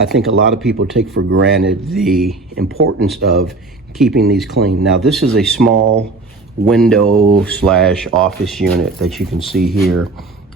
I think a lot of people take for granted the importance of keeping these clean. Now, this is a small window slash office unit that you can see here,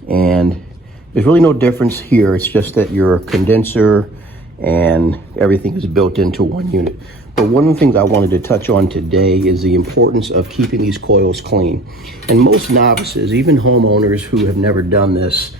and there's really no difference here. It's just that your condenser and everything is built into one unit. But one of the things I wanted to touch on today is the importance of keeping these coils clean. And most novices, even homeowners who have never done this,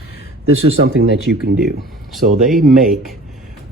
this is something that you can do. So they make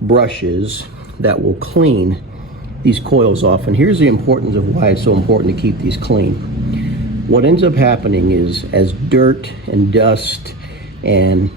brushes that will clean these coils off. And here's the importance of why it's so important to keep these clean. What ends up happening is, as dirt and dust, and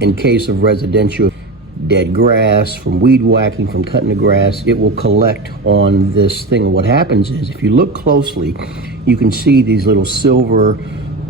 in case of residential, dead grass, from weed whacking, from cutting the grass, it will collect on this thing. And what happens is, if you look closely, you can see these little silver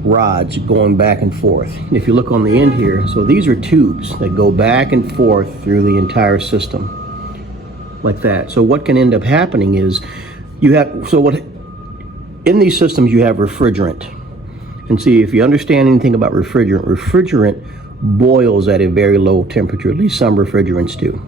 rods going back and forth. If you look on the end here, so these are tubes that go back and forth through the entire system, like that. So what can end up happening is, in these systems you have refrigerant. And see, if you understand anything about refrigerant boils at a very low temperature, at least some refrigerants do.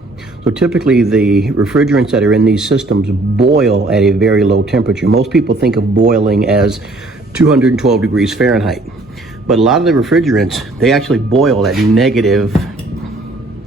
So typically the refrigerants that are in these systems boil at a very low temperature. Most people think of boiling as 212 degrees Fahrenheit. But a lot of the refrigerants, they actually boil at negative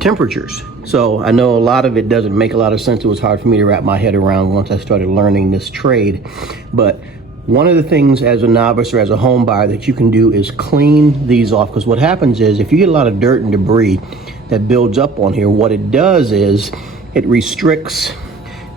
temperatures. So I know a lot of it doesn't make a lot of sense. It was hard for me to wrap my head around once I started learning this trade. But one of the things as a novice or as a home buyer that you can do is clean these off, because what happens is, if you get a lot of dirt and debris that builds up on here, what it does is it restricts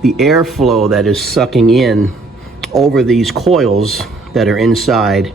the airflow that is sucking in over these coils that are inside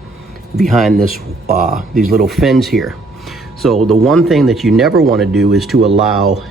behind this these little fins here. So the one thing that you never want to do is to allow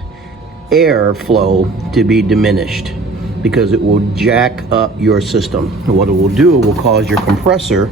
airflow to be diminished, because it will jack up your system. And what it will do, it will cause your compressor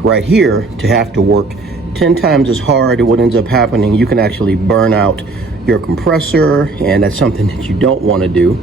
right here to have to work 10 times as hard. And what ends up happening, you can actually burn out your compressor, and that's something that you don't want to do.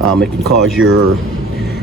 It can cause your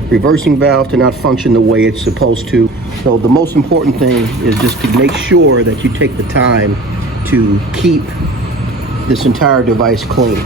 reversing valve to not function the way it's supposed to. So the most important thing is just to make sure that you take the time to keep this entire device clean.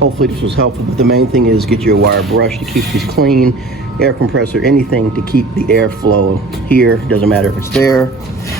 Hopefully this was helpful, but the main thing is get your wire brush to keep these clean, air compressor, anything to keep the airflow here. Doesn't matter if it's there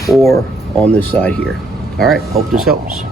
or on this side here. All right, hope this helps.